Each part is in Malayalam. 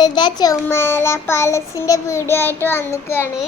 നമ്മളിതാ ചുമല പാലസിന്റെ വീഡിയോ ആയിട്ട് വന്നിക്കാണ്.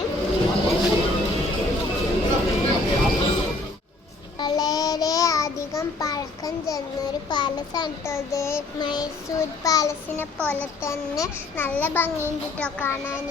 വളരെ അധികം പഴക്കം ചെന്നൊരു പാലസാണ് കേട്ടോ ഇത്. മൈസൂർ പാലസിനെ പോലെ തന്നെ നല്ല ഭംഗിയുണ്ട് കേട്ടോ കാണാൻ.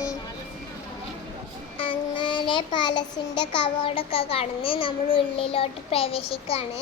അങ്ങനെ പാലസിന്റെ കവാടമൊക്കെ കടന്ന് നമ്മൾ ഉള്ളിലോട്ട് പ്രവേശിക്കാണ്.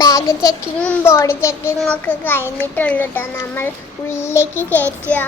ബാഗ് ചെക്കിങ്ങും ബോർഡ് ചെക്കിങ്ങും ഒക്കെ കഴിഞ്ഞിട്ടുള്ളൂ കേട്ടോ നമ്മൾ ഉള്ളിലേക്ക് കയറ്റുക.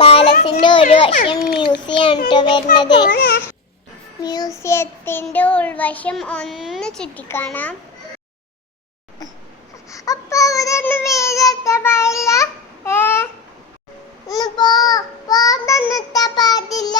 പാലസിന്റെ ഒരു വശം മ്യൂസിയം ആണ് കേട്ടോ വരുന്നത്. മ്യൂസിയത്തിന്റെ ഉൾവശം ഒന്ന് ചുറ്റിക്കാണാം. അപ്പൊ അവിടെ ഒന്ന് വീഴട്ടെ പാടില്ല, പാടില്ല.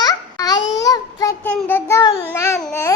അല്ലപ്പത്തിൻ്റെതൊന്നാണ്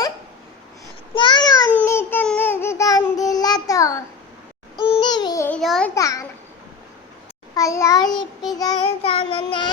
ഞാൻ ഒന്നിട്ടത് തന്നില്ലട്ടോ. ഇന്റെ വീഡിയോ കാണാം. എല്ലാവരും ഇപ്പിതാണ് കാണുന്നേ.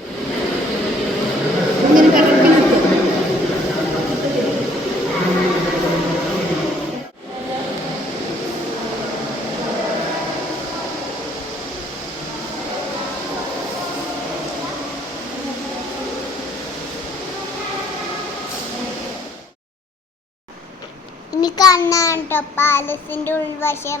ഇനി കാണാൻ കേട്ടോ പാലസിന്റെ ഉൾവശം.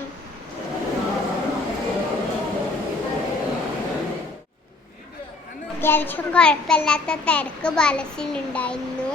അത്യാവശ്യം കുഴപ്പമില്ലാത്ത തിരക്ക് പാലസിനുണ്ടായിരുന്നു.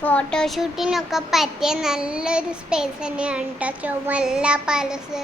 ഫോട്ടോഷൂട്ടിനൊക്കെ പറ്റിയ നല്ലൊരു സ്പേസ് തന്നെയാണ് കേട്ടോ ചുമല പാലസ്.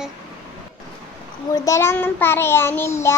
കൂടുതലൊന്നും പറയാനില്ല.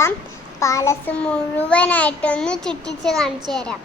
പാലസ് മുഴുവനായിട്ടൊന്ന് ചുറ്റിച്ച് കാണിച്ചു തരാം.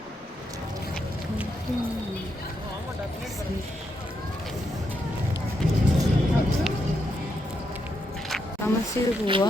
താമസിച്ച് പോവാ.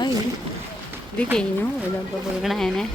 ഇത് കഴിഞ്ഞു. ഇതപ്പോൾ കൊടുക്കണേനെ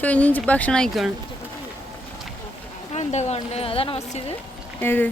ചോദിച്ച് ഭക്ഷണം കഴിക്കണം. എന്താ കൊണ്ട് അതാണ് മസ്ജിദ്. ഏത്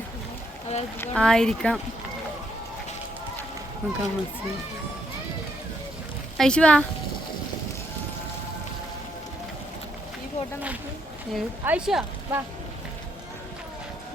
ആയിരിക്കാം. മസ്ജിദ് ഐശുവാ ഈ ഫോട്ടോ നോക്കി. ഐഷ വാ,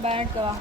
ബാഗ് വാ.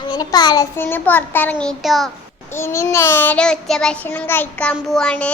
അങ്ങനെ പാലസിന് പുറത്തിറങ്ങിട്ടോ. ഇനി നേരെ ഉച്ചഭക്ഷണം കഴിക്കാൻ പോവാണ്.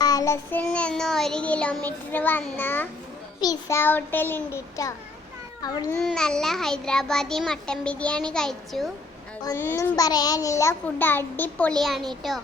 പാലസിൽ നിന്ന് 1 കിലോമീറ്റർ വന്ന പിസ്സ ഹോട്ടൽ ഉണ്ട് കേട്ടോ. അവിടുന്ന് നല്ല ഹൈദരാബാദി മട്ടൻ ബിരിയാണി കഴിച്ചു. ഒന്നും പറയാനില്ല, ഫുഡ് അടിപൊളിയാണ് കേട്ടോ.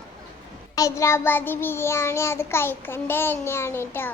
ഹൈദരാബാദി ബിരിയാണി അത് കഴിക്കേണ്ട തന്നെയാണ് കേട്ടോ.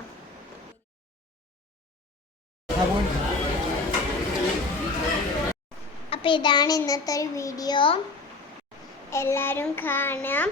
അപ്പോൾ ഇതാണ് ഇന്നത്തെ ഒരു വീഡിയോ. എല്ലാവരും കാണാം,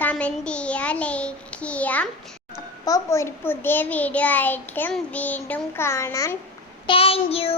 കമൻറ്റ് ചെയ്യുക, ലൈക്ക് ചെയ്യാം. അപ്പോൾ ഒരു പുതിയ വീഡിയോ ആയിട്ട് വീണ്ടും കാണാം. Thank you.